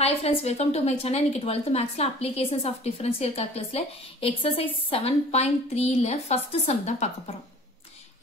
Hi friends, welcome to my channel. இன்னைக்கு 12th Mathsல applications of differential calculusல exercise 7.3ல first sum தான் பார்க்க போறோம்.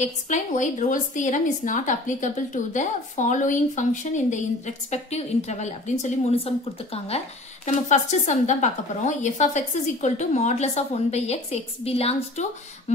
Explain why Rolle's theorem is not applicable to the following function in the respective interval அப்படினு சொல்லி மூணு sum கொடுத்திருக்காங்க. நம்ம first sum தான் பார்க்க போறோம். f of x is equal to modulus of 1 by x, x belongs to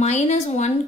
minus 1,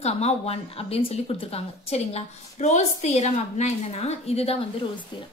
1 அப்படினு சொல்லி கொடுத்திருக்காங்க. சரிங்களா? Rolle's theorem அப்படினா என்னன்னா இதுதான் வந்து Rolle's theorem.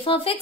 f of x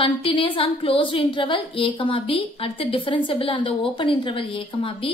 continuous on closed interval a, b, அடுத்து differentiable on the open interval a, b,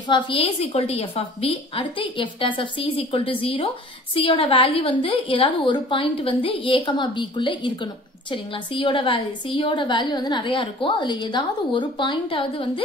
f of a is equal to f of b, அடுத்து f dash of c is equal to 0, c ஓட value வந்து ஏதாவது ஒரு point வந்து a, b குள்ள இருக்கணும். சரிங்களா? c ஓட வேல்யூ வந்து நிறைய இருக்கும். அதுல ஏதாவது ஒரு பாயிண்ட் ஆவது வந்து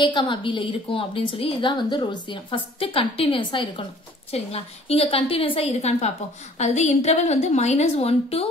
a, b ல இருக்கும் அப்படின்னு சொல்லி இதுதான் வந்து Rolle's theorem. ஃபர்ஸ்ட் கண்டினியூஸா இருக்கணும். சரிங்களா? இங்க கண்டினியூஸா இருக்கான்னு பாப்போம். அது இன்டர்வல் வந்து -1 to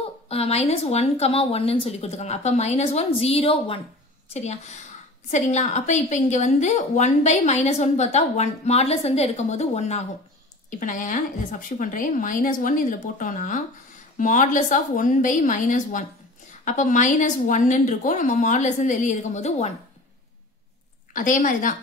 -1, சொல்லி கொடுத்திருக்காங்க. அப்ப -1 0 1. சரியா? சரிங்களா? அப்ப இப்ப இங்க வந்து 1 by -1 பார்த்தா 1 மாடுலஸ் வந்து எடுக்கும்போது 1 ஆகும். இப்ப நான் இதை சப்ஸ்டிட்யூட் பண்றேன். -1 இதுல போட்டோம்னா மாடுலஸ் ஆஃப் 1 by -1. அப்ப -1 இருக்கும். நம்ம மாடுலஸ் வந்து வெளியே எடுக்கும்போது 1. அதே மாதிரிதான்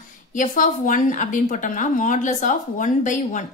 f of 1 அப்படின்னு போட்டோம்னா மாடுலஸ் ஆஃப் 1 by 1.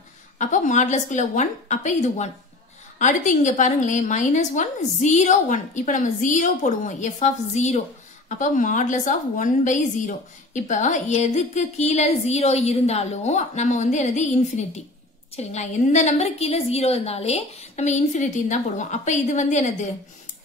அப்ப மாடுலஸ்குள்ள 1, அப்ப இது 1. அடுத்து இங்க பாருங்களேன், -1 0 1. இப்ப நம்ம 0 போடுவோம். f of 0. அப்ப மாடுலஸ் ஆஃப் 1 by 0. இப்ப எதுக்கு கீழே 0 இருந்தாலும் நம்ம வந்து என்னது இன்ஃபினிட்டி. சரிங்களா? எந்த நம்பருக்கு கீழே 0 இருந்தாலே நம்ம இன்ஃபினிட்டின்னு தான் போடுவோம். அப்ப இது வந்து என்னது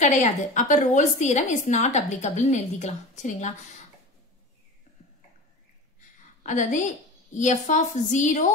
கிடையாது. அப்ப Rolle's theorem is not applicable ன்னு எழுதிக்கலாம். சரிங்களா? அதாவது f of 0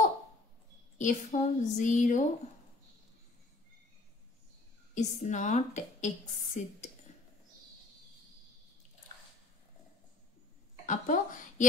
is not exit. அப்போ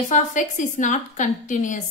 f of x is not continuous.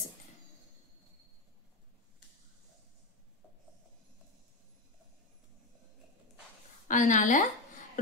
அதனால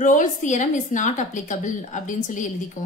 Rolle's theorem is not applicable அப்படின்னு சொல்லி எழுதிக்கோ.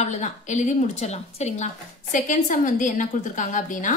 அவ்வளவுதான், எழுதி முடிச்சிடலாம். சரிங்களா? செகண்ட் சம் வந்து என்ன கொடுத்திருக்காங்க அப்படின்னா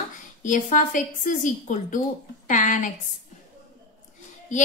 f of x is equal to tan x,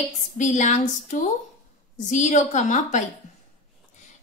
x belongs to 0, pi.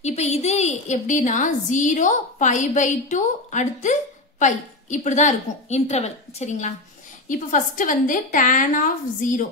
இப்ப இது எப்படின்னா 0 pi by 2 அடுத்து pi இப்படிதான் இருக்கும் இன்டர்வல். சரிங்களா? இப்ப ஃபர்ஸ்ட் வந்து tan of 0.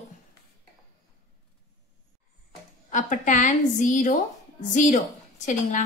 அப்ப tan 0 0. சரிங்களா?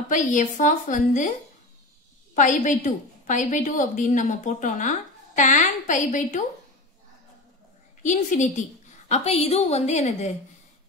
அப்ப f of வந்து pi by 2 அப்படின்னு நம்ம போட்டோம்னா tan pi by 2 infinity. அப்ப இது வந்து என்னது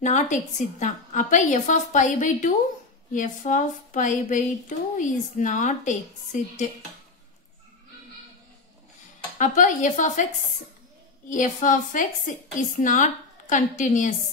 not exit தான். அப்ப f of pi by 2 is not exit. அப்ப f of x is not continuous.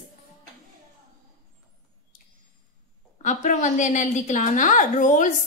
அப்புறம் வந்து என்ன எழுதிக்கலாம்னா Rolle's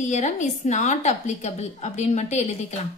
theorem is not applicable அப்படின்னு மட்டும் எழுதிக்கலாம்.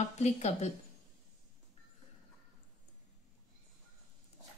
applicable.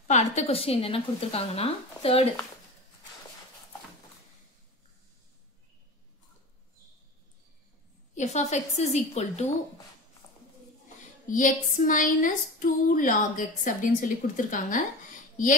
இப்ப அடுத்த क्वेश्चन என்ன கொடுத்திருக்காங்கன்னா third. f of x is equal to x minus 2 log x அப்படின்னு சொல்லி கொடுத்திருக்காங்க.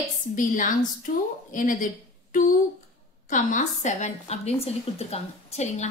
x belongs to என்னது 2,7 அப்படின்னு சொல்லி கொடுத்திருக்காங்க. சரிங்களா?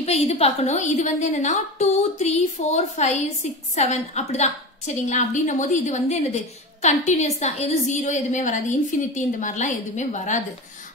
இப்ப இது பார்க்கணும். இது வந்து என்னன்னா 2 3 4 5 6 7 அப்படிதான். சரிங்களா? அப்படின்னும் போது இது வந்து என்னது கண்டினியூஸ் தான். எது 0 எதுவுமே வராது. இன்ஃபினிட்டி இந்த மாதிரிலாம் எதுவுமே வராது.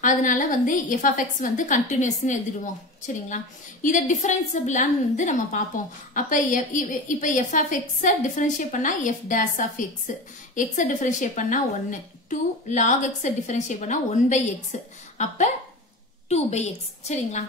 அதனால வந்து f of x வந்து கண்டினியூஸ்னு எழுதிடுவோம். சரிங்களா? இத டிஃபரன்சியபிளான்னு வந்து நம்ம பார்ப்போம். அப்ப இப்ப f of x டிஃபரன்ஷியேட் பண்ணா f dash of x, x differentiate பண்ணா 1, 2 log x டிஃபரன்ஷியேட் பண்ணா 1 by x, அப்ப 2 by x. சரிங்களா?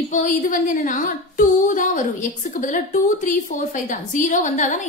இப்போ இது வந்து என்னன்னா 2 தான் வரும். xக்கு பதிலா 2 3 4 5 தான். 0 வந்தாதான்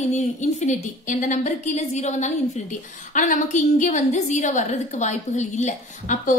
இன்ஃபினிட்டி. எந்த நம்பருக்கு கீழே 0 வந்தாலும் இன்ஃபினிட்டி. ஆனா நமக்கு இங்கே வந்து 0 வர்றதுக்கு வாய்ப்புகள் இல்ல. அப்போ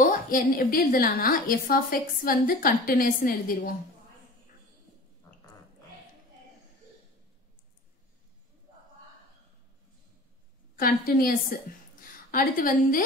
எப்படி எழுதலாம்னா f of x வந்து கண்டினியூஸ்னு எழுதிடுவோம். கண்டினியூஸ். அடுத்து வந்து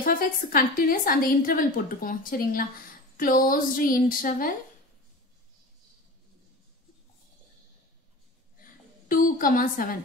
f of x continuous அந்த interval போட்டுக்குவோம். சரிங்களா? closed interval 2,7.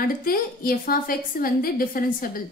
அடுத்து f of x வந்து differentiable.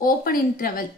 Open interval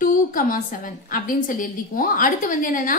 2,7 அப்படின்னு சொல்லி எழுதிக்குவோம். அடுத்து வந்து என்னன்னா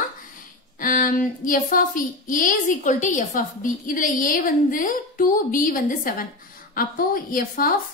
f of a is equal to f of b. இதுல a வந்து 2, b வந்து 7. அப்போ f of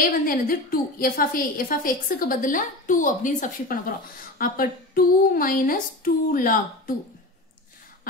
a வந்து என்னது 2, f of x க்கு பதிலா 2 அப்படின்னு சப்ஸ்டிட்யூட் பண்ண போறோம். அப்ப 2 minus 2 log 2.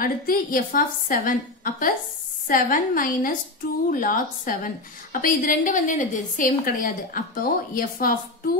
அடுத்து f of 7. அப்ப 7 minus 2 log 7. அப்ப இது ரெண்டு வந்து என்னது சேம் கிடையாது. அப்போ f of 2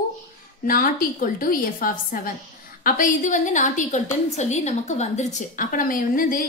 not equal to f of 7. அப்ப இது வந்து not equal to சொல்லி நமக்கு வந்துருச்சு. அப்ப நம்ம என்னது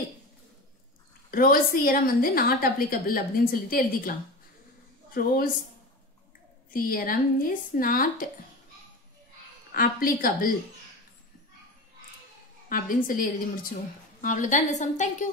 ரோல்ஸ் தியரம் வந்து not applicable அப்படின்னு சொல்லிட்டு எழுதிக்கலாம். Rolle's theorem is not applicable அப்படின்னு சொல்லி எழுதி முடிச்சிருவோம். அவ்வளவுதான் இந்த சம். Thank you.